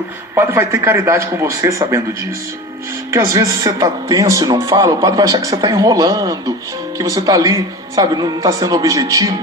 O padre vai ter caridade com você sabendo disso. Porque às vezes você está tenso e não fala, o padre vai achar que você está enrolando, que você está ali, sabe, não está sendo objetivo.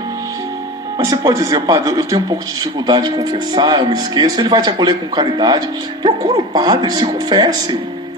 Mas você pode dizer, padre, eu tenho um pouco de dificuldade de confessar, eu me esqueço. Ele vai te acolher com caridade. Procura o padre, se confesse.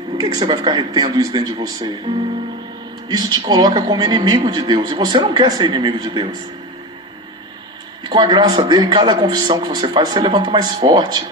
Por que você vai ficar retendo isso dentro de você? Isso te coloca como inimigo de Deus, e você não quer ser inimigo de Deus. E com a graça dele, cada confissão que você faz, você levanta mais forte.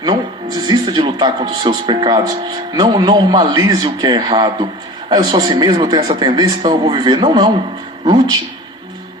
Não desista de lutar contra os seus pecados. Não normalize o que é errado. Ah, eu sou assim mesmo, eu tenho essa tendência, então eu vou viver. Não. Lute.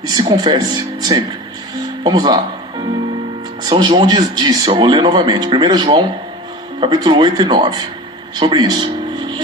E se confesse, sempre. Vamos lá. São João disse, vou ler novamente. 1 João, capítulo 8 e 9. Sobre isso.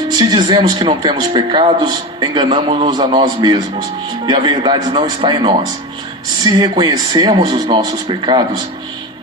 Se dizemos que não temos pecados, enganamos-nos a nós mesmos, e a verdade não está em nós. Se reconhecemos os nossos pecados,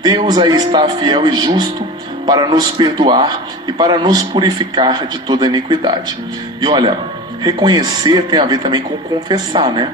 Deus aí está fiel e justo para nos perdoar e para nos purificar de toda iniquidade. E olha, reconhecer tem a ver também com confessar, né?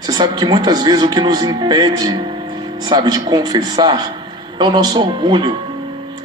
Você sabe que muitas vezes o que nos impede, sabe, de confessar é o nosso orgulho.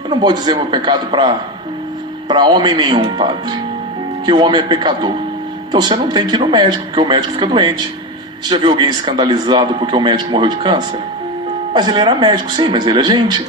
Eu não vou dizer meu pecado para homem nenhum, padre, que o homem é pecador. Então você não tem que ir no médico, porque o médico fica doente. Você já viu alguém escandalizado porque o médico morreu de câncer? Mas ele era médico, sim, mas ele é gente.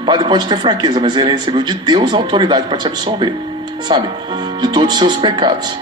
O padre pode ter fraqueza, mas ele recebeu de Deus a autoridade para te absolver, sabe, de todos os seus pecados.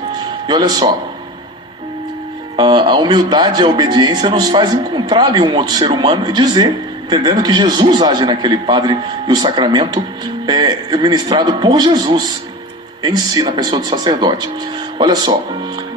E olha só, a humildade e a obediência nos faz encontrar ali um outro ser humano e dizer, entendendo que Jesus age naquele padre, e o sacramento é ministrado por Jesus em si, na pessoa do sacerdote. Olha só,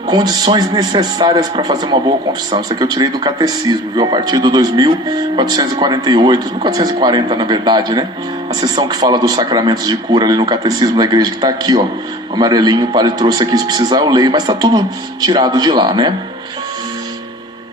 condições necessárias para fazer uma boa confissão. Isso aqui eu tirei do catecismo, viu? A partir do 2448, 2440 na verdade, né? A seção que fala dos sacramentos de cura ali no catecismo da igreja, que está aqui, ó, o amarelinho, o padre trouxe aqui, se precisar eu leio, mas está tudo tirado de lá, né?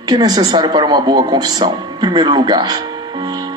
O que é necessário para uma boa confissão? Em primeiro lugar,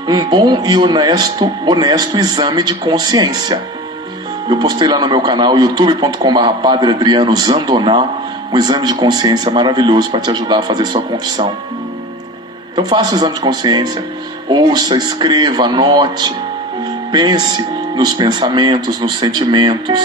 um bom e honesto exame de consciência. Eu postei lá no meu canal, youtube.com/Padre Adriano Zandoná, um exame de consciência maravilhoso para te ajudar a fazer sua confissão. Então faça o exame de consciência, ouça, escreva, anote, pense nos pensamentos, nos sentimentos,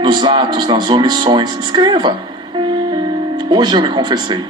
nos atos, nas omissões. Escreva. Hoje eu me confessei.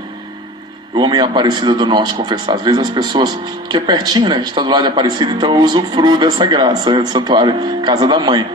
O homem Aparecida do Norte confessar. Às vezes as pessoas, que é pertinho, né? A gente está do lado de Aparecida, então eu usufruo dessa graça, né? Do santuário Casa da Mãe.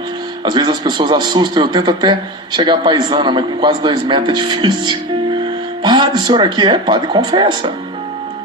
Às vezes as pessoas assustam, eu tento até chegar paisana, mas com quase 2 metros é difícil. Padre, o senhor aqui é? Padre, confessa.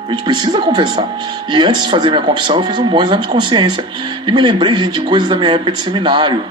A gente precisa confessar. E antes de fazer minha confissão, eu fiz um bom exame de consciência. E me lembrei, gente, de coisas da minha época de seminário,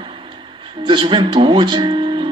da juventude.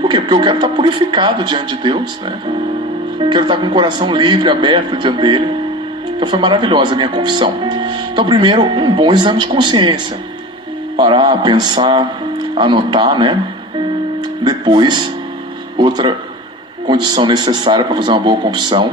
Por quê? Porque eu quero estar purificado diante de Deus, né? Eu quero estar com o coração livre, aberto diante dele. Então foi maravilhosa a minha confissão. Então, primeiro, um bom exame de consciência. Parar, pensar, anotar, né? Depois, outra condição necessária para fazer uma boa confissão: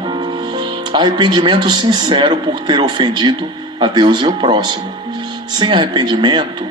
arrependimento sincero por ter ofendido a Deus e o próximo. Sem arrependimento,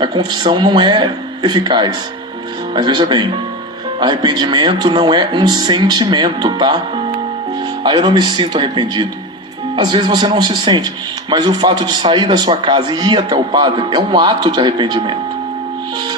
a confissão não é eficaz. Mas veja bem, arrependimento não é um sentimento, tá? Aí eu não me sinto arrependido. Às vezes você não se sente, mas o fato de sair da sua casa e ir até o padre é um ato de arrependimento.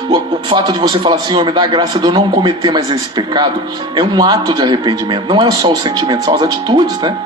O fato de você falar, Senhor, me dá a graça de eu não cometer mais esse pecado, é um ato de arrependimento. Não é só o sentimento, são as atitudes, né?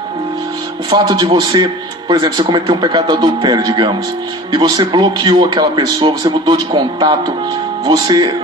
O fato de você, por exemplo, você cometeu um pecado de adultério, digamos, e você bloqueou aquela pessoa, você mudou de contato, você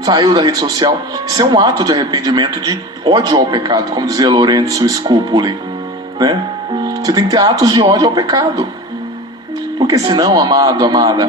saiu da rede social, isso é um ato de arrependimento, de ódio ao pecado, como dizia Lorenzo Scupoli, né? Você tem que ter atos de ódio ao pecado, porque senão, amado, amada,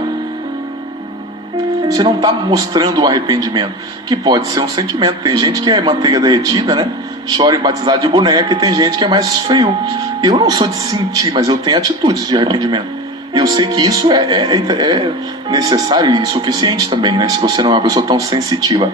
você não está mostrando o arrependimento, que pode ser um sentimento. Tem gente que é manteiga derretida, né? Chora em batizado de boneca, e tem gente que é mais frio. Eu não sou de sentir, mas eu tenho atitudes de arrependimento. E eu sei que isso é necessário e suficiente também, né? Se você não é uma pessoa tão sensitiva.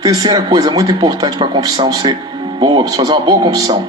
Terceira coisa muito importante para a confissão ser boa, para fazer uma boa confissão: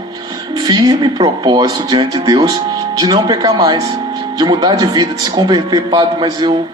firme propósito diante de Deus de não pecar mais, de mudar de vida, de se converter. Padre, mas eu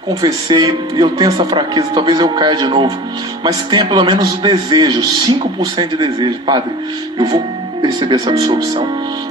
confessei, eu tenho essa fraqueza, talvez eu caia de novo. Mas tenha pelo menos o desejo, 5% de desejo. Padre, eu vou receber essa absorção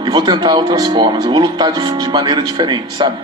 e vou tentar outras formas, eu vou lutar de maneira diferente, sabe?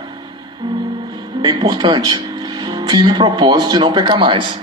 É importante. Firme propósito de não pecar mais.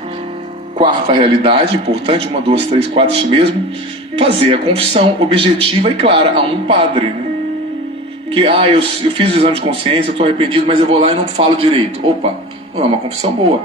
Quarta realidade, importante, 1, 2, 3, 4, isso mesmo, fazer a confissão objetiva e clara a um padre, né? Que, eu fiz o exame de consciência, eu estou arrependido, mas eu vou lá e não falo direito. Opa, não é uma confissão boa.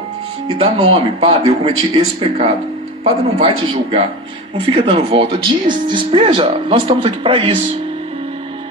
E dá nome: padre, eu cometi esse pecado. O padre não vai te julgar, não fica dando volta, despeja, nós estamos aqui para isso,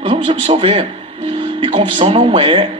nós vamos te absolver. E confissão não é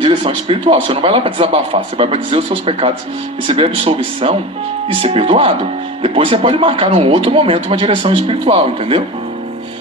direção espiritual, você não vai lá para desabafar, você vai para dizer os seus pecados, receber absolvição e ser perdoado. Depois você pode marcar num outro momento uma direção espiritual, entendeu?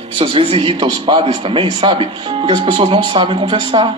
Isso às vezes irrita os padres também, sabe? Porque as pessoas não sabem confessar.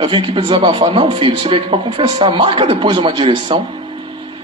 Eu vim aqui para desabafar. Não, filho, você veio aqui para confessar. Marca depois uma direção,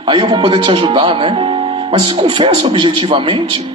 aí eu vou poder te ajudar, né? Mas se confessa objetivamente.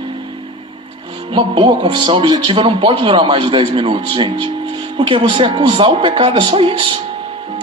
Uma boa confissão objetiva não pode durar mais de 10 minutos, gente, porque é você acusar o pecado, é só isso,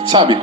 sabe?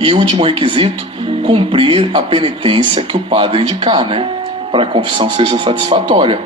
E último requisito: cumprir a penitência que o padre indicar, né? Para a confissão seja satisfatória,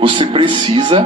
você precisa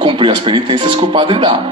cumprir as penitências que o padre dá.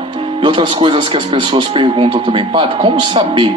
E outras coisas que as pessoas perguntam também: padre, como saber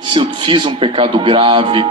se eu fiz um pecado grave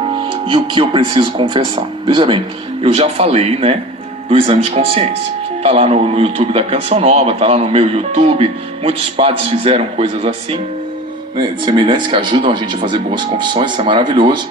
e o que eu preciso confessar? Veja bem, eu já falei, né, do exame de consciência. Está lá no YouTube da Canção Nova, está lá no meu YouTube. Muitos padres fizeram coisas assim, né, semelhantes, que ajudam a gente a fazer boas confissões. Isso é maravilhoso.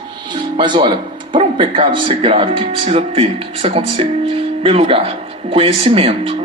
Mas olha, para um pecado ser grave, o que precisa ter? O que precisa acontecer? Em primeiro lugar, o conhecimento.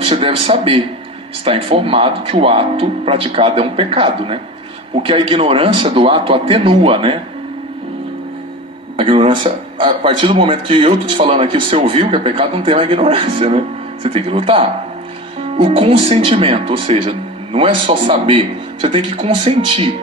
Você deve saber, estar informado que o ato praticado é um pecado, né? Porque a ignorância do ato atenua, né? A ignorância, a partir do momento que eu estou te falando aqui, você ouviu que é pecado, não tem mais ignorância, né? Você tem que lutar. O consentimento, ou seja, não é só saber, você tem que consentir.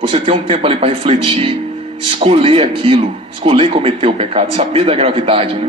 Você tem um tempo ali para refletir, escolher aquilo, escolher cometer o pecado, saber da gravidade, né?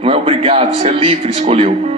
Não é obrigado, você é livre, escolheu.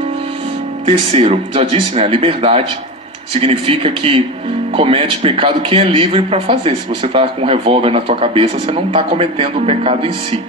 Terceiro, já disse, né? A liberdade significa que comete pecado quem é livre para fazer. Se você está com um revólver na tua cabeça, você não está cometendo o pecado em si.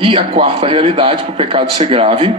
E a quarta realidade, para o pecado ser grave,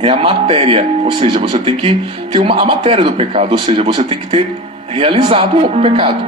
é a matéria. Ou seja, você tem que ter a matéria do pecado. Ou seja, você tem que ter realizado o pecado.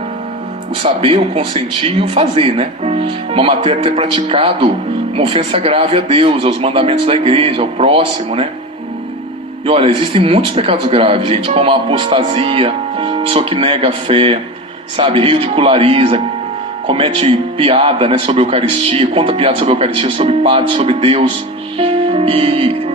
O saber, o consentir e o fazer, né? Uma matéria, ter praticado uma ofensa grave a Deus, aos mandamentos da igreja, ao próximo, né? E olha, existem muitos pecados graves, gente, como a apostasia, pessoa que nega a fé, sabe, ridiculariza, comete piada, né, sobre a Eucaristia, conta piada sobre a Eucaristia, sobre padre, sobre Deus. E,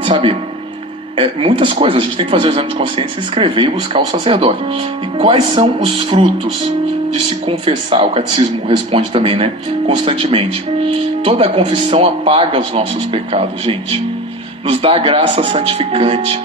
sabe, muitas coisas. A gente tem que fazer o exame de consciência, escrever e buscar o sacerdote. E quais são os frutos de se confessar? O catecismo responde também, né, constantemente. Toda a confissão apaga os nossos pecados, gente. Nos dá a graça santificante,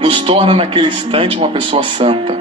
nos torna naquele instante uma pessoa santa,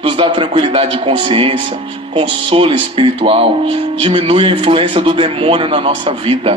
nos dá tranquilidade de consciência, consolo espiritual, diminui a influência do demônio na nossa vida,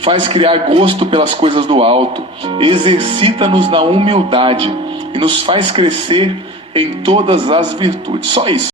faz criar gosto pelas coisas do alto, exercita-nos na humildade e nos faz crescer em todas as virtudes. Só isso.